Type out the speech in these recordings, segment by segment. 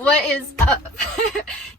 What is up?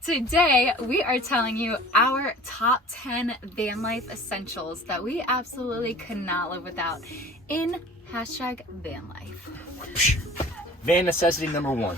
Today we are telling you our top 10 van life essentials that we absolutely could not live without in #van life. Van necessity number 1,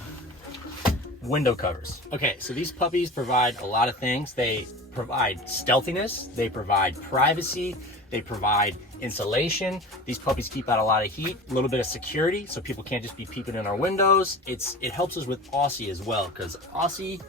window covers. Okay, so these puppies provide a lot of things. They provide stealthiness, they provide privacy, they provide insulation. These puppies keep out a lot of heat, a little bit of security, so people can't just be peeping in our windows. It helps us with Aussie as well, because Aussie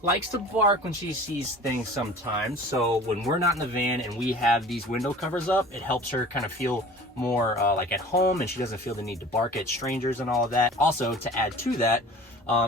likes to bark when she sees things sometimes. So when we're not in the van and we have these window covers up, it helps her kind of feel more like at home, and she doesn't feel the need to bark at strangers and all of that. Also, to add to that,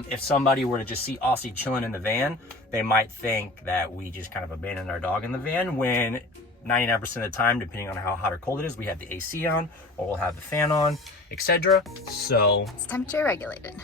if somebody were to just see Aussie chilling in the van, they might think that we just kind of abandoned our dog in the van, when 99% of the time, depending on how hot or cold it is, we have the AC on, or we'll have the fan on, etc. So it's temperature regulated.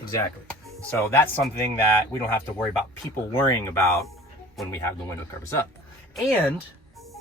Exactly. So that's something that we don't have to worry about people worrying about when we have the window covers up. And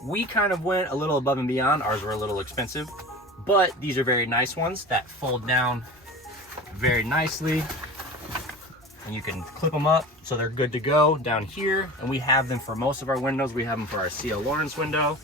we kind of went a little above and beyond. Ours were a little expensive, but these are very nice ones that fold down very nicely, and you can clip them up so they're good to go down here. And we have them for most of our windows. We have them for our C.L. Lawrence window,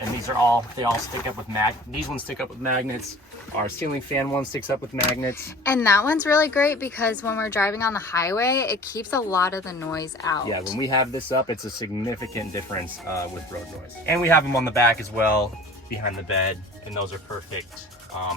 and these are they all stick up with these ones stick up with magnets. Our ceiling fan one sticks up with magnets. And that one's really great because when we're driving on the highway, it keeps a lot of the noise out. Yeah, when we have this up, it's a significant difference with road noise. And we have them on the back as well, behind the bed, and those are perfect,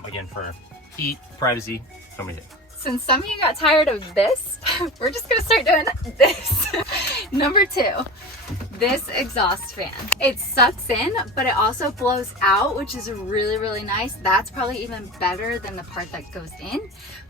again, for heat, privacy, so many things. Since some of you got tired of this, we're just gonna start doing this. Number 2, this exhaust fan. It sucks in, but it also blows out, which is really, really nice. That's probably even better than the part that goes in,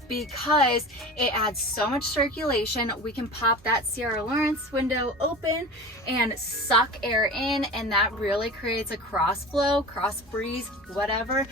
because it adds so much circulation. We can pop that Sierra Lawrence window open and suck air in, and that really creates a cross flow, cross breeze, whatever.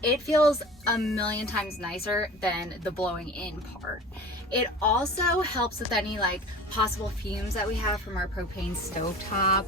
It feels a million times nicer than the blowing in part. It also helps with any like possible fumes that we have from our propane stovetop,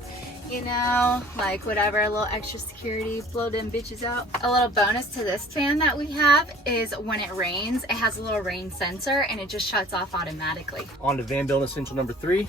you know, like whatever, a little extra security, blow them bitches out. A little bonus to this fan that we have is when it rains, it has a little rain sensor and it just shuts off automatically. On to van build essential number 3,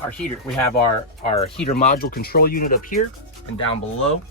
our heater. We have our heater module control unit up here, and down below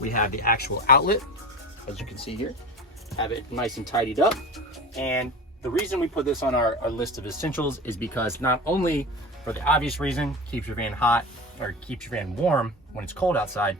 we have the actual outlet, as you can see here. Have it nice and tidied up. And the reason we put this on our list of essentials is because not only for the obvious reason, keeps your van hot, or keeps your van warm when it's cold outside,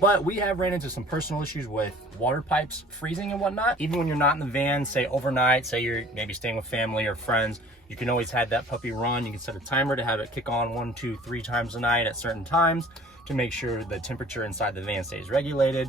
but we have ran into some personal issues with water pipes freezing and whatnot. Even when you're not in the van, say overnight, say you're maybe staying with family or friends, you can always have that puppy run. You can set a timer to have it kick on 1, 2, 3 times a night at certain times, to make sure the temperature inside the van stays regulated,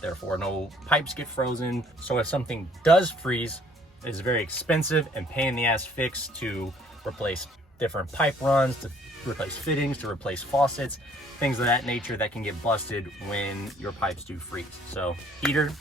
therefore no pipes get frozen. So if something does freeze, it's a very expensive and pain in the ass fix to replace different pipe runs, to replace fittings, to replace faucets, things of that nature that can get busted when your pipes do freeze. So heater,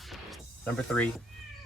number 3,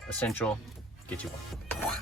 essential, get you one.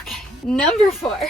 Okay, number 4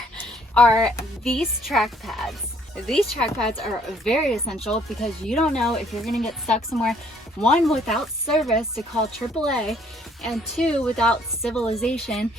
are these track pads. These track pads are very essential because you don't know if you're gonna get stuck somewhere, 1, without service to call AAA, and 2, without civilization,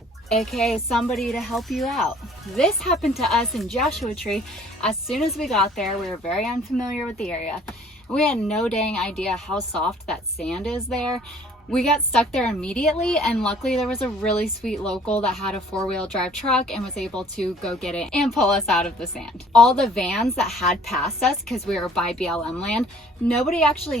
aka somebody to help you out. This happened to us in Joshua Tree. As soon as we got there, we were very unfamiliar with the area. We had no dang idea how soft that sand is there. We got stuck there immediately, and luckily there was a really sweet local that had a 4-wheel drive truck and was able to go get it and pull us out of the sand. All the vans that had passed us, because we were by BLM land, nobody actually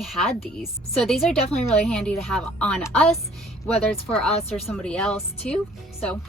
had these. So these are definitely really handy to have on us, whether it's for us or somebody else too. So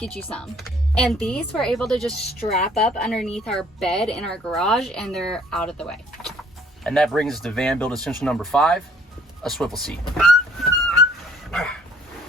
get you some. And these we're able to just strap up underneath our bed in our garage, and they're out of the way. And that brings us to van build essential number 5, a swivel seat.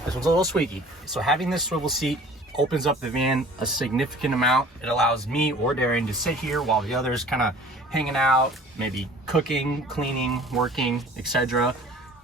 This one's a little squeaky. So having this swivel seat opens up the van a significant amount. It allows me or Darian to sit here while the others kind of hanging out, maybe cooking, cleaning, working, etc.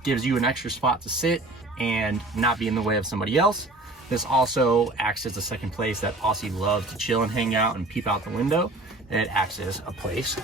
Gives you an extra spot to sit and not be in the way of somebody else. This also acts as a second place that Aussie loves to chill and hang out and peep out the window. And it acts as a place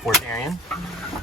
for Darian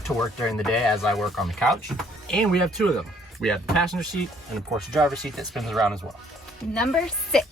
to work during the day as I work on the couch. And we have 2 of them. We have the passenger seat and of course the driver's seat that spins around as well. Number 6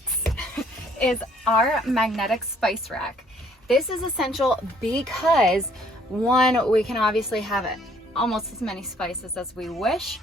is our magnetic spice rack. This is essential because one, we can obviously have it almost as many spices as we wish,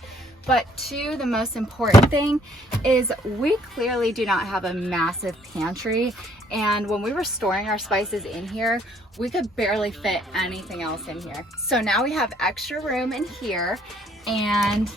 but two, the most important thing is we clearly do not have a massive pantry, and when we were storing our spices in here, we could barely fit anything else in here. So now we have extra room in here, and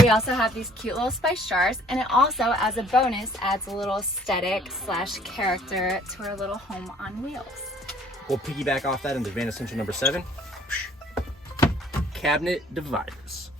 we also have these cute little spice jars, and it also, as a bonus, adds a little aesthetic / character to our little home on wheels. We'll piggyback off that into van essential number 7, cabinet dividers.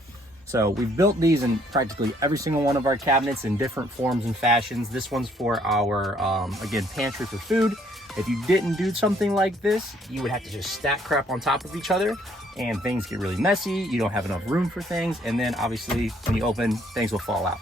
So we've built these in practically every single one of our cabinets in different forms and fashions. This one's for our, again, pantry for food. If you didn't do something like this, you would have to just stack crap on top of each other, and things get really messy. You don't have enough room for things, and then obviously when you open, things will fall out.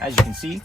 As you can see,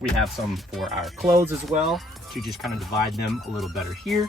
we have some for our clothes as well, to just kind of divide them a little better here.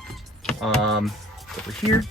Over here,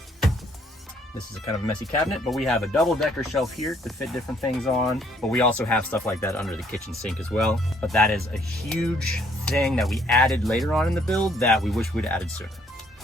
this is a kind of a messy cabinet, but we have a double-decker shelf here to fit different things on. But we also have stuff like that under the kitchen sink as well. But that is a huge thing that we added later on in the build that we wish we'd added sooner.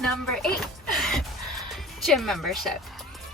Number 8, gym membership.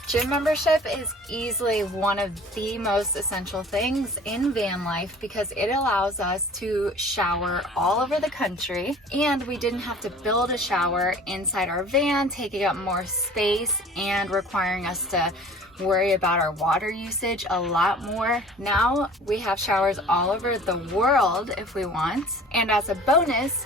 Gym membership is easily one of the most essential things in van life because it allows us to shower all over the country, and we didn't have to build a shower inside our van, taking up more space and requiring us to worry about our water usage a lot more. Now we have showers all over the world if we want, and as a bonus,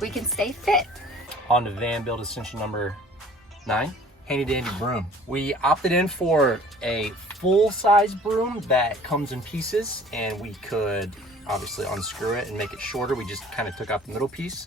we can stay fit. On to van build essential number 9. Handy dandy broom. We opted in for a full-size broom that comes in pieces, and we could obviously unscrew it and make it shorter. We just kind of took out the middle piece.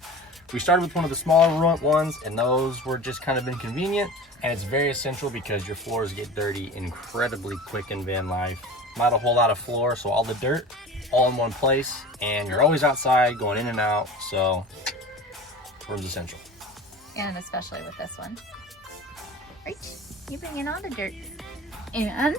We started with one of the smaller ones, and those were just kind of inconvenient, and it's very essential because your floors get dirty incredibly quick in van life. Not a whole lot of floor, so all the dirt all in one place, and you're always outside going in and out, so broom's essential. And especially with this one. Right? You bring in all the dirt. And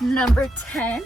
number 10,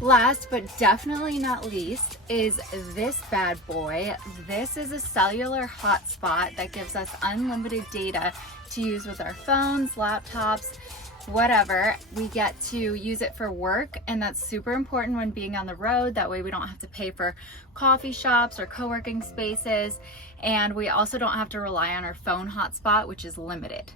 last but definitely not least, is this bad boy. This is a cellular hotspot that gives us unlimited data to use with our phones, laptops, whatever. We get to use it for work, and that's super important when being on the road. That way we don't have to pay for coffee shops or co-working spaces, and we also don't have to rely on our phone hotspot, which is limited.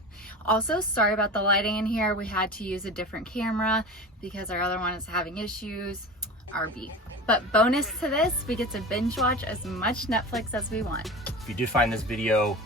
Also, sorry about the lighting in here. We had to use a different camera because our other one is having issues. RB. But bonus to this, we get to binge watch as much Netflix as we want. If you do find this video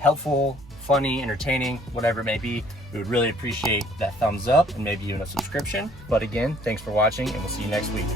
helpful, funny, entertaining, whatever it may be, we would really appreciate that thumbs up and maybe even a subscription. But again, thanks for watching, and we'll see you next week.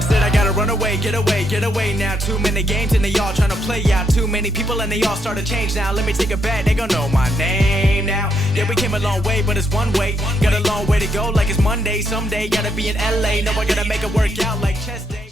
Said I gotta run away, get away now. Too many games and they all trying to play out. Too many people and they all start to change now. Let me take a bet, they gon' know my name now. Yeah, we came a long way, but it's one way. Got a long way to go like it's Monday. Someday gotta be in LA. No, I gotta make it work out like chess day.